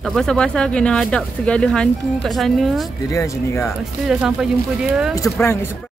Tak pasal-pasal kena hadap segala hantu kat sana. Dia macam ni kak. Lepas tu dah sampai jumpa dia. It's a prank, it's a prank.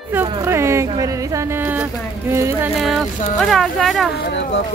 It's a prank. Kamera di sana. Kamera di sana. Oh dah agak dah.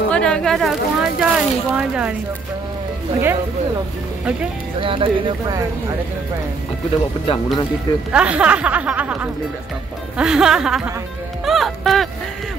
Oh dah agak dah. Kau ajar ni, kau ajar ni. Okay? Okay? Soalnya ada kena prank, ada kena prank. Aku dah bawa pedang dalam kereta. Aku boleh buat setapak.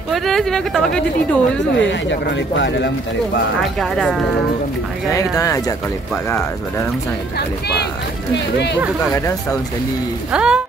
Bodoh nasib aku tak pakai je tidur tu. Ajak korang lepak, dah lama tak lepak. Agak dah. Sebenarnya kita nak ajak kau lepak kak. Sebab dah lama sangat kita tak lepak. Jumpa pun kadang setahun sekali.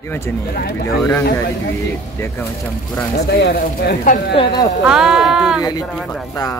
Dia macam ni, bila orang dah ada duit, dia akan macam kurang sikit. Itu realiti fakta.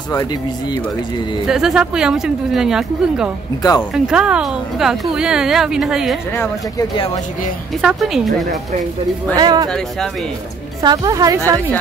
Sebab dia busy buat kerja dia. So siapa yang macam tu sebenarnya? Aku ke engkau? Engkau? Engkau. Bukan aku. Jangan pindah saya. Macam mana Abang Syakir okey Abang Syakir? Ni siapa ni? Saya nak prank tadi pun. Haris Syami. Siapa? Haris Syami.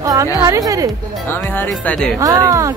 Oh, Amir Haris ada? Amir Haris ada.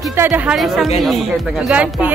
Kita ada Haris Syami ni. Ganti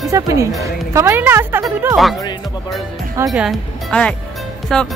Ni siapa ni? Kamarina, asal tak kau duduk? Sorry, no paparazzi. Okay. Alright. So,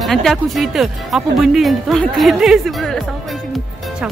nanti aku cerita apa benda yang kita orang kena sebelum nak sampai sini. Ciao.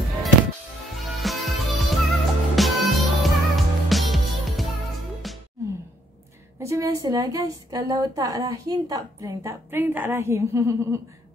Macam biasalah guys, kalau tak rahim tak prank, tak prank tak rahim.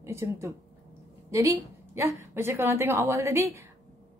Macam tu. Jadi, ya, macam korang tengok awal tadi,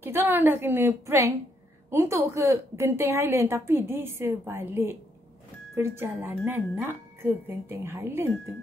kita orang dah kena prank untuk ke Genting Highland, tapi di sebalik perjalanan nak ke Genting Highland tu,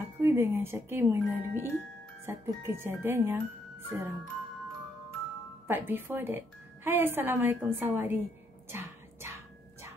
aku dengan Syakir melalui satu kejadian yang seram. But before that, hai assalamualaikum sawari. Cha cha cha.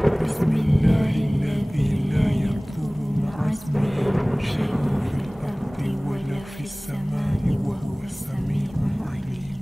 Bismillahirrahmanirrahim. La yadurru ma'asmihi syai'un fil ardi wa la fis samai wa huwa as-sami'ul 'alim.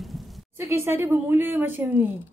So kisah dia bermula macam ni.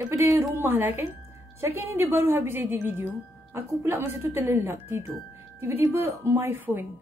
Daripada rumah lah kan. Syakir ni dia baru habis edit video. Aku pula masa tu terlelap tidur. Tiba-tiba my phone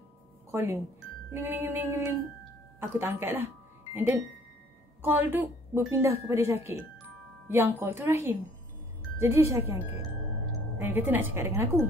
calling. Ling ling ling ling. Aku tak angkat lah. And then call tu berpindah kepada Syakir. Yang call tu Rahim. Jadi Syakir angkat. Dan dia kata nak cakap dengan aku.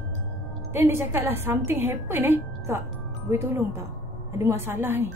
Then dia cakap lah something happen Kak, boleh tolong tak? Ada masalah ni.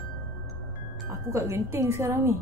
Aku kat Genting sekarang ni.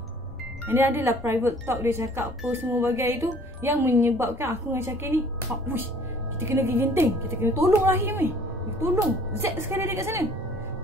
And dia adalah private talk, dia cakap apa semua bagai itu yang menyebabkan aku dengan Syakir ni, wush, kita kena pergi Genting, kita kena tolong Rahim ni. Tolong, Z sekali dekat sana.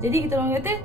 Jadi kita orang kata,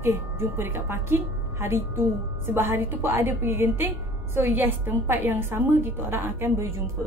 okay, jumpa dekat parking hari tu. Sebab hari tu pun ada pergi Genting. So yes, tempat yang sama kita orang akan berjumpa.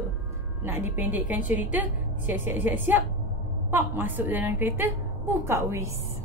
Nak dipendekkan cerita, siap-siap, pop masuk dalam kereta, buka Waze.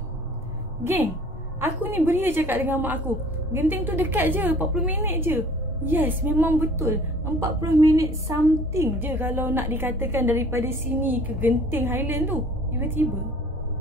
Geng, aku ni beria cakap dengan mak aku, Genting tu dekat je, 40 minit je. Yes, memang betul, 40 minit something je kalau nak dikatakan daripada sini ke Genting Highland tu. Tiba-tiba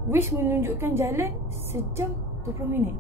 Waze menunjukkan jalan sejam 20 minit.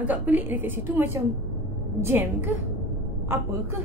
Agak pelik dekat situ, macam jam ke? Apa ke?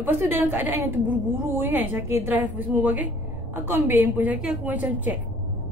Lepas tu dalam keadaan yang terburu-buru ni kan, Syakir drive apa semua bagai, aku ambil handphone Syakir, aku macam check,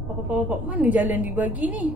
Papa, mana jalan dibagi ni?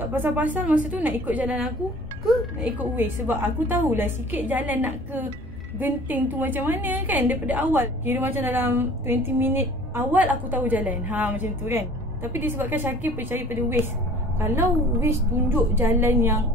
Tak pasal-pasal masa tu nak ikut jalan aku ke nak ikut Waze. Sebab aku tahulah sikit jalan nak ke Genting tu macam mana kan, daripada awal. Kira macam dalam 20 minit awal aku tahu jalan. Macam tu kan. Tapi disebabkan Syakir percaya pada Waze, kalau Waze tunjuk jalan yang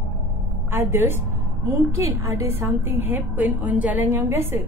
others, mungkin ada something happen on jalan yang biasa,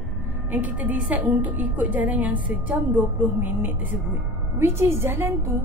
yang kita decide untuk ikut jalan yang sejam 20 minit tersebut. Which is jalan tu,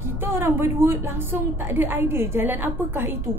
kita orang berdua langsung tak ada idea jalan apakah itu.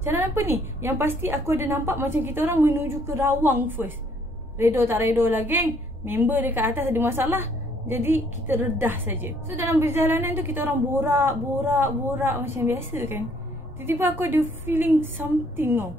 Jalan apa ni? Yang pasti aku ada nampak macam kita orang menuju ke Rawang first. Redo tak redo lah geng, member dekat atas ada masalah, jadi kita redah saja. So dalam perjalanan tu kita orang borak macam biasa kan. Tiba-tiba aku ada feeling something tau.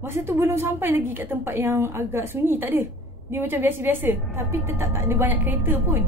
Masa tu belum sampai lagi kat tempat yang agak sunyi, tak ada. Dia macam biasa-biasa, tapi tetap tak ada banyak kereta pun.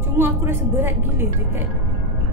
Cuma aku rasa berat gila dekat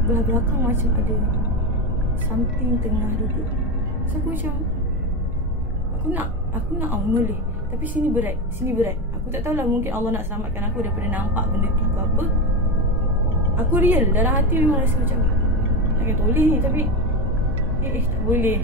belah belakang, macam ada something tengah duduk. So aku macam, aku nak menoleh, tapi sini berat. Aku tak tahulah, mungkin Allah nak selamatkan aku daripada nampak benda tu ke apa. Aku real dalam hati memang rasa macam nak kena toleh ni, tapi tak boleh.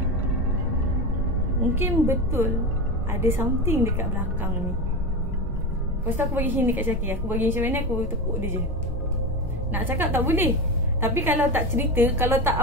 Mungkin betul ada something dekat belakang ni. Lepas tu aku bagi hint dekat Syakir, aku bagi macam mana, aku tepuk dia je. Nak cakap tak boleh, tapi kalau tak cerita, kalau tak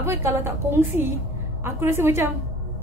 kongsi, aku rasa macam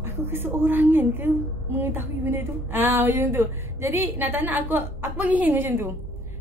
aku keseorangan ke mengetahui benda tu? Macam tu. Jadi nak tak nak aku bagi hint macam tu.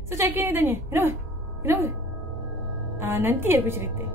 So Syakir ni tanya, kenapa? Nanti aku cerita.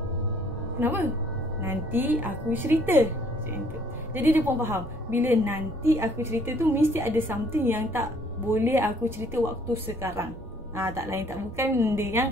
Kenapa? Nanti aku cerita. Macam tu. Jadi dia pun faham, bila nanti aku cerita tu mesti ada something yang tak boleh aku cerita waktu sekarang. Tak lain tak bukan benda yang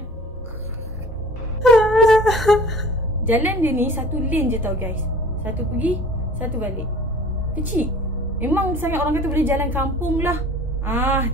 jalan dia ni satu lane je tau guys. Satu pergi, satu balik. Kecil. Memang sangat orang kata boleh jalan kampung lah.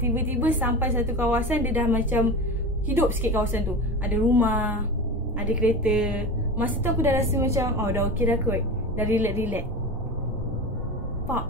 Tiba-tiba sampai satu kawasan dia dah macam hidup sikit kawasan tu. Ada rumah, ada kereta. Masa tu aku dah rasa macam dah okey dah kot. Dah relax. Pak,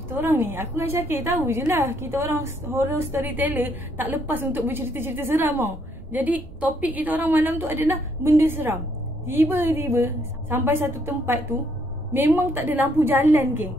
kita orang ni, aku dengan Syakir tahu je lah, kita orang horror storyteller tak lepas untuk bercerita-cerita seram tau. Jadi topik kita orang malam tu adalah benda seram. Tiba-tiba sampai satu tempat tu memang tak ada lampu jalan geng.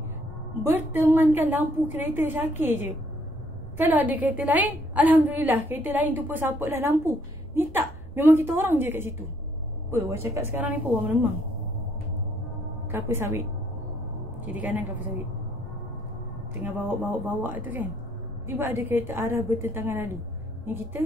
Bertemankan lampu kereta Syakir je. Kalau ada kereta lain, alhamdulillah, kereta lain tu pun support lah lampu. Ni tak, memang kita orang je kat situ. Apa orang cakap sekarang ni pun orang meremang. Kelapa sawit, kiri kanan kelapa sawit. Tengah bawa tu kan, tiba ada kereta arah bertentangan lalu. Ni kita,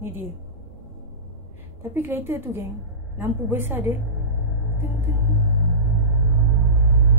ni dia. Tapi kereta tu geng, lampu besar dia teng teng teng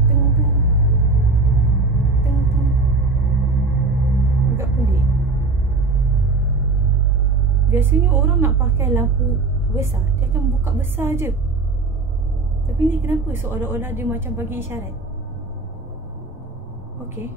teng teng teng. Agak pelik. Biasanya orang nak pakai lampu besar, dia akan buka besar je. Tapi ni kenapa seolah-olah dia macam bagi isyarat. Okey.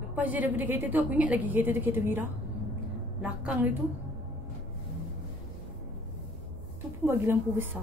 Lepas je daripada kereta tu, aku ingat lagi kereta tu kereta Wira. Belakang dia tu pun bagi lampu besar.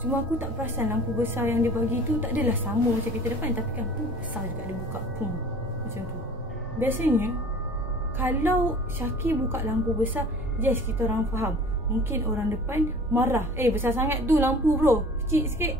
Cuma aku tak perasan lampu besar yang dia bagi tu tak adalah sama macam kereta depan. Tapi kan tu besar juga dia buka. Macam tu. Biasanya kalau Syakir buka lampu besar, yes kita orang faham. Mungkin orang depan marah. Besar sangat tu lampu bro, kecil sikit.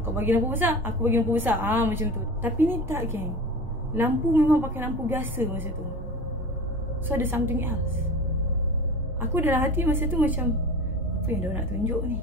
Kau bagi lampu besar, aku bagi lampu besar. Macam tu. Tapi ni tak geng. Lampu memang pakai lampu biasa masa tu. So ada something else. Aku dalam hati masa tu macam, apa yang dia nak tunjuk ni?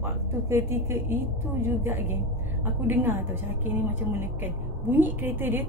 Waktu ketika itu juga geng, aku dengar tau Syakir ni macam menekan bunyi kereta dia.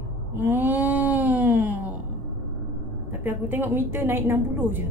Tapi aku tengok meter naik 60 je.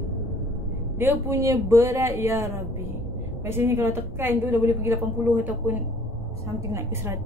Dia punya berat ya Rabbi. Biasanya kalau tekan tu dah boleh pergi 80 ataupun something naik ke 100.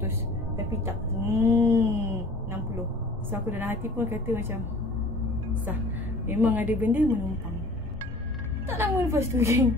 Tapi tak, 60. So aku dalam hati pun kata macam, sah, memang ada benda menumpang. Tak lama lepas tu geng,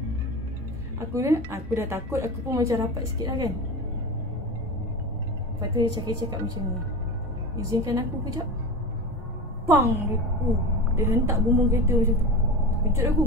aku dah takut. Aku pun macam rapat sikit lah kan. Lepas tu dia cakap macam ni, izinkan aku kejap. Pang! Dia hentak bumbung kereta macam tu. Kejut aku.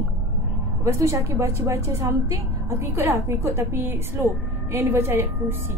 Lepas tu Syakir baca something. Aku ikut tapi slow. Yang dia baca ayat kursi.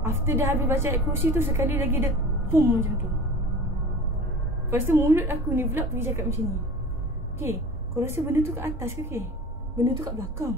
After dia habis baca ayat kursi tu, sekali lagi dia pum macam tu. Lepas tu mulut aku ni pula pergi cakap macam ni, okay, kau rasa benda tu kat atas ke okay? Benda tu kat belakang.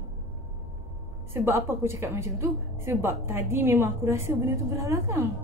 Sebab apa aku cakap macam tu? Sebab tadi memang aku rasa benda tu belah belakang.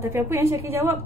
Tapi apa yang Syakir jawab,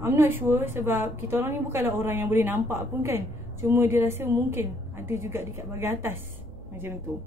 I'm not sure. Sebab kita orang ni bukanlah orang yang boleh nampak pun kan. Cuma dia rasa mungkin ada juga dekat bahagian atas. Macam tu.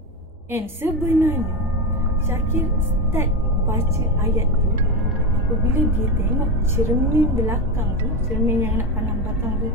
And sebenarnya Syakir start baca ayat tu apabila dia tengok cermin belakang tu, cermin yang nak pandang belakang tu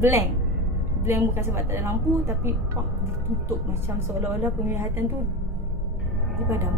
blank. Blank bukan sebab tak ada lampu, tapi ditutup macam seolah-olah penglihatan tu dipadam.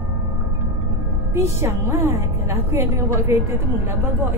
Pisang mat. Kalau aku yang tengah bawa kereta tu menggelabah kau.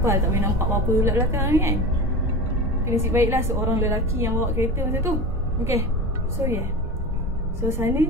Pal tak boleh nampak apa-apa pula belakang ni kan. Tapi nasib baiklah seorang lelaki yang bawa kereta masa tu. Okay, so yeah, suasana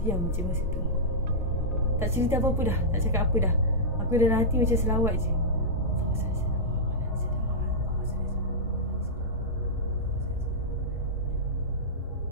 diam je masa tu. Tak cerita apa-apa dah, tak cakap apa dah. Aku dalam hati macam selawat je.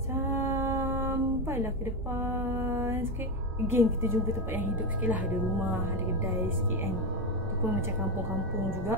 Sampailah ke depan sikit. Again kita jumpa tempat yang hidup sikit lah. Ada rumah, ada kedai sikit kan. Itu pun macam kampung-kampung juga.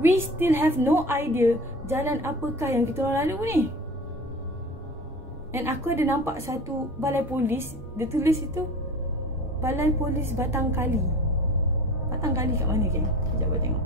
We still have no idea jalan apakah yang kita orang lalu ni. Dan aku ada nampak satu balai polis. Dia tulis itu Balai Polis Batang Kali. Batang Kali kat mana geng? Sekejap aku tengok.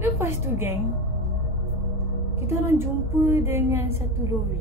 Lepas tu geng, kita orang jumpa dengan satu lori.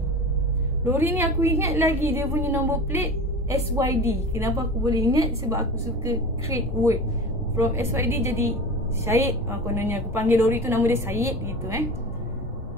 Lori ni aku ingat lagi dia punya nombor plate SYD. Kenapa aku boleh ingat? Sebab aku suka create word. From SYD jadi Syed. Kononnya aku panggil lori tu nama dia Syed gitu And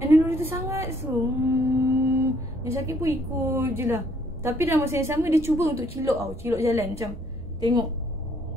then lori tu sangat yang Syakir pun ikut je lah. Tapi dalam masa yang sama dia cuba untuk cilok jalan. Macam tengok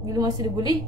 bila masa dia boleh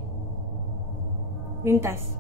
lintas.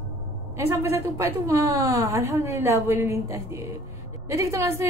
Sampai satu part tu alhamdulillah boleh lintas dia. Jadi kita rasa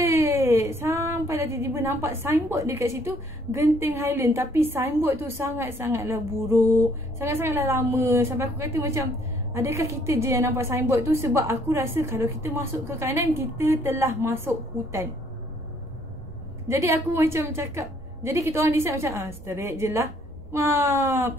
sampai dah tiba-tiba nampak signboard dekat situ Genting Highland. Tapi signboard tu sangat-sangatlah buruk, sangat-sangatlah lama. Sampai aku kata macam, adakah kita je yang nampak signboard tu? Sebab aku rasa kalau kita masuk ke kanan, kita telah masuk hutan. Jadi aku macam cakap, jadi kita orang decide macam straight je lah,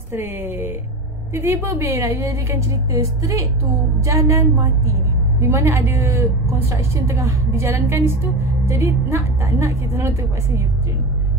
straight. Tiba-tiba nak jadikan cerita straight tu jalan mati ni, di mana ada construction tengah dijalankan di situ. Jadi nak tak nak kita orang terpaksa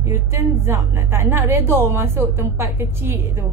U-turn zap, nak tak nak redha masuk tempat kecil tu.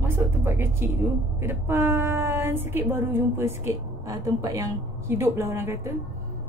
Masuk tempat kecil tu, ke depan sikit baru jumpa sikit tempat yang hidup lah orang kata.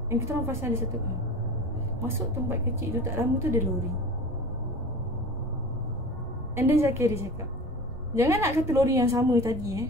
Yang kita orang pasal ada satu masuk tempat kecil tu, tak lama tu ada lori. And then Zakir dia cakap, jangan nak kata lori yang sama tadi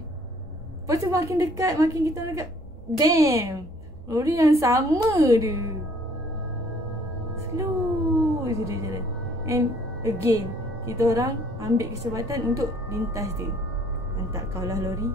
Lepas tu makin dekat, makin kita dekat, damn, lori yang sama dia. Slow je dia jalan. And again, kita orang ambil kesempatan untuk lintas dia. Antak kau lah lori.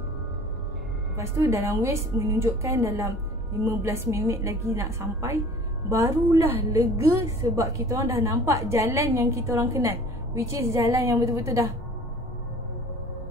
Lepas tu dalam Waze menunjukkan dalam 15 minit lagi nak sampai. Barulah lega sebab kita orang dah nampak jalan yang kita orang kenal, which is jalan yang betul-betul dah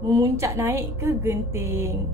memuncak naik ke Genting.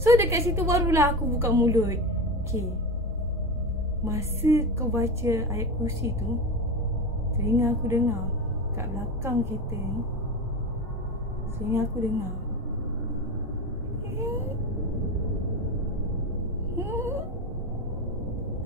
So dekat situ barulah aku buka mulut. Okay, masa kau baca ayat kursi tu, telinga aku dengar kat belakang kereta ni, telinga aku dengar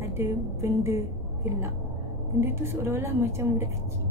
ada benda gelap. Benda tu seolah-olah macam budak kecil.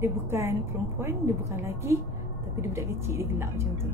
Dia bukan perempuan, dia bukan lelaki, tapi dia budak kecil, dia gelap macam tu.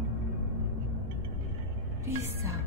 Risau.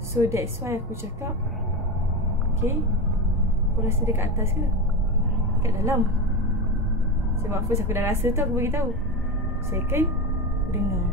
So that's why aku cakap, okay, kau rasa dia kat atas ke? Dekat dalam. Sebab first aku dah rasa tu, aku beritahu. Second, aku dengar.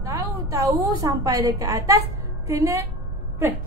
Tahu-tahu sampai dekat atas, kena prank.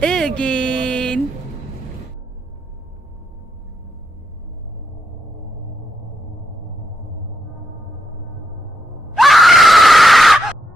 Again.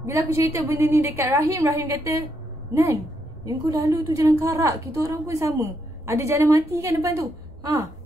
Bila aku cerita benda ni dekat Rahim, Rahim kata, Nan, yang kau lalu tu jalan karak, kita orang pun sama. Ada jalan mati kan depan tu?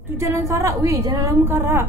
Tu jalan karak weh, jalan lama karak.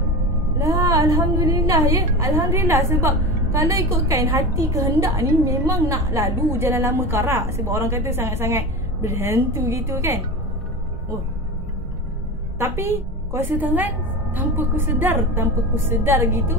Lah, alhamdulillah ya. Alhamdulillah, sebab kalau ikutkan hati kehendak ni memang nak lalu jalan lama karak. Sebab orang kata sangat-sangat berhantu gitu kan. Tapi kuasa tangan tanpa ku sedar gitu,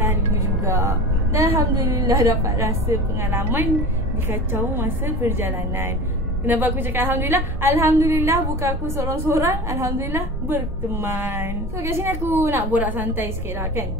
lalu juga. Dan alhamdulillah dapat rasa pengalaman di kacau masa perjalanan. Kenapa aku cakap alhamdulillah? Alhamdulillah bukan aku seorang-seorang, alhamdulillah berteman. So kat sini aku nak borak santai sikit lah kan.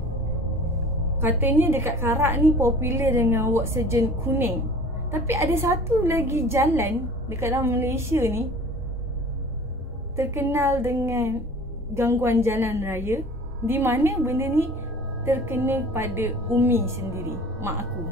Katanya dekat Karak ni popular dengan oksigen kuning. Tapi ada satu lagi jalan dekat dalam Malaysia ni terkenal dengan gangguan jalan raya, di mana benda ni terkena pada Umi sendiri, mak aku.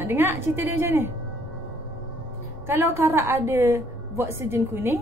Nak dengar cerita dia macam mana? Kalau Karak ada oksigen kuning,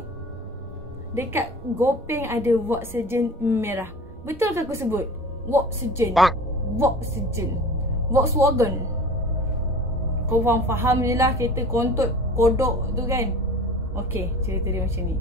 dekat Gopeng ada oksigen merah. Betul ke aku sebut? Oksigen. Volkswagen. Kau faham je lah, kereta kontot kodok tu kan. Okay, cerita dia macam ni.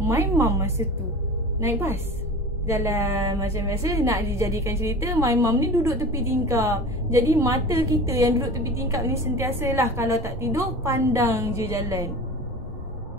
My mum masa tu naik bas, jalan macam biasa. Nak dijadikan cerita, my mum ni duduk tepi tingkap. Jadi mata kita yang duduk tepi tingkap ni sentiasalah kalau tak tidur pandang je jalan.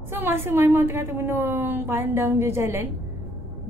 So masa my mum tengah termenung pandang je jalan,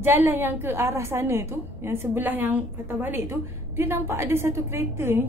jalan yang ke arah sana tu, yang sebelah yang patah balik tu, dia nampak ada satu kereta ni,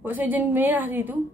oksigen merah dia tu.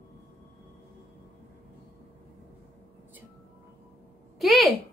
Okay,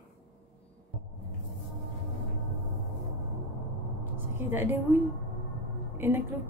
sakit tak ada pun.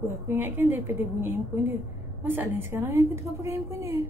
apa? Aku ingatkan daripada bunyi handphone dia. Masalahnya sekarang aku tengah pakai handphone dia.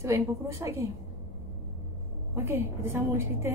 Sebab handphone aku rosak kan. Okay, kita sambung cerita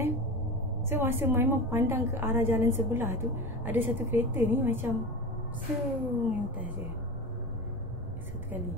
So masa memang pandang ke arah jalan sebelah tu, ada satu kereta ni macam mentas dia satu kali.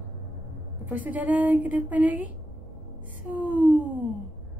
Lepas tu jalan ke depan lagi.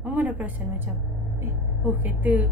Mama dah perasan macam kereta,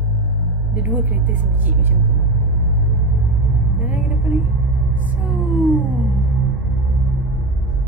ada 2 kereta sebiji macam tu. Jalan ke depan lagi.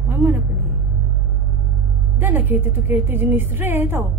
Mama dah pelik. Dah lah kereta tu kereta jenis rare tau.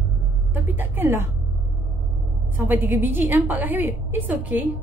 Tapi takkanlah sampai 3 biji nampak kat highway. It's okay.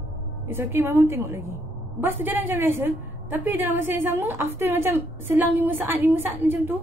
It's okay, Mama tengok lagi. Bas tu jalan macam biasa. Tapi dalam masa yang sama, after macam selang 5 saat macam tu,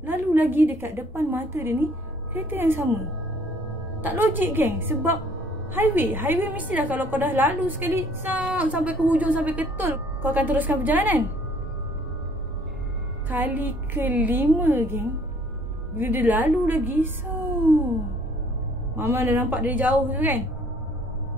lalu lagi dekat depan mata dia ni kereta yang sama. Tak logik geng. Sebab highway mestilah kalau kau dah lalu sekali sampai ke hujung, sampai ke tol, kau akan teruskan perjalanan. Kali ke-5 geng, bila dia lalu lagi, Mama dah nampak dari jauh tu kan.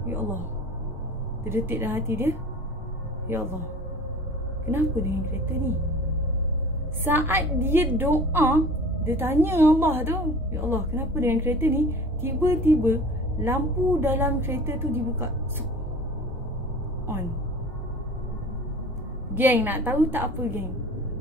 Ya Allah, terdetik dalam hati dia, ya Allah, kenapa dengan kereta ni? Saat dia doa, dia tanya Allah tu, ya Allah, kenapa dengan kereta ni? Tiba-tiba lampu dalam kereta tu dibuka, on. Geng, nak tahu tak apa geng?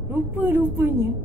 Rupa-rupanya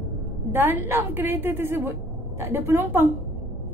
dalam kereta tersebut tak ada penumpang.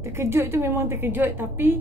Terkejut tu memang terkejut, tapi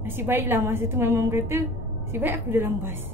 nasib baiklah masa tu memang kata, nasib baik aku dalam bas,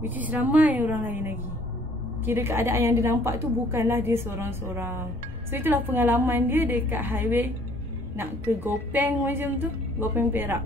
which is ramai orang lain lagi. Kira keadaan yang dia nampak tu bukanlah dia seorang-seorang. So itulah pengalaman dia dekat highway nak ke Gopeng macam tu, Gopeng Perak.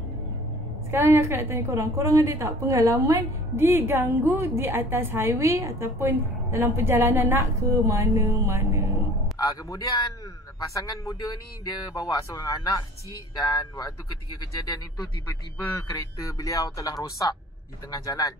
Sekarang aku nak tanya korang ada tak pengalaman diganggu di atas highway ataupun dalam perjalanan nak ke mana-mana? Kemudian pasangan muda ni dia bawa seorang anak kecil, dan waktu ketika kejadian itu tiba-tiba kereta beliau telah rosak di tengah jalan.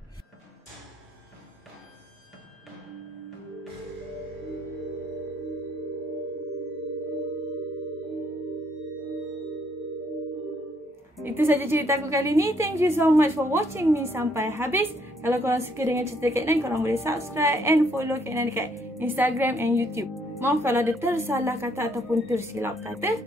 Itu saja cerita aku kali ni. Thank you so much for watching me sampai habis. Kalau korang suka dengan cerita Kak Nan, korang boleh subscribe and follow Kak Nan dekat Instagram and YouTube. Maaf kalau ada tersalah kata ataupun tersilap kata.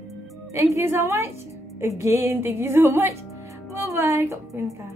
Thank you so much. Again, thank you so much. Bye bye. Kak Punka.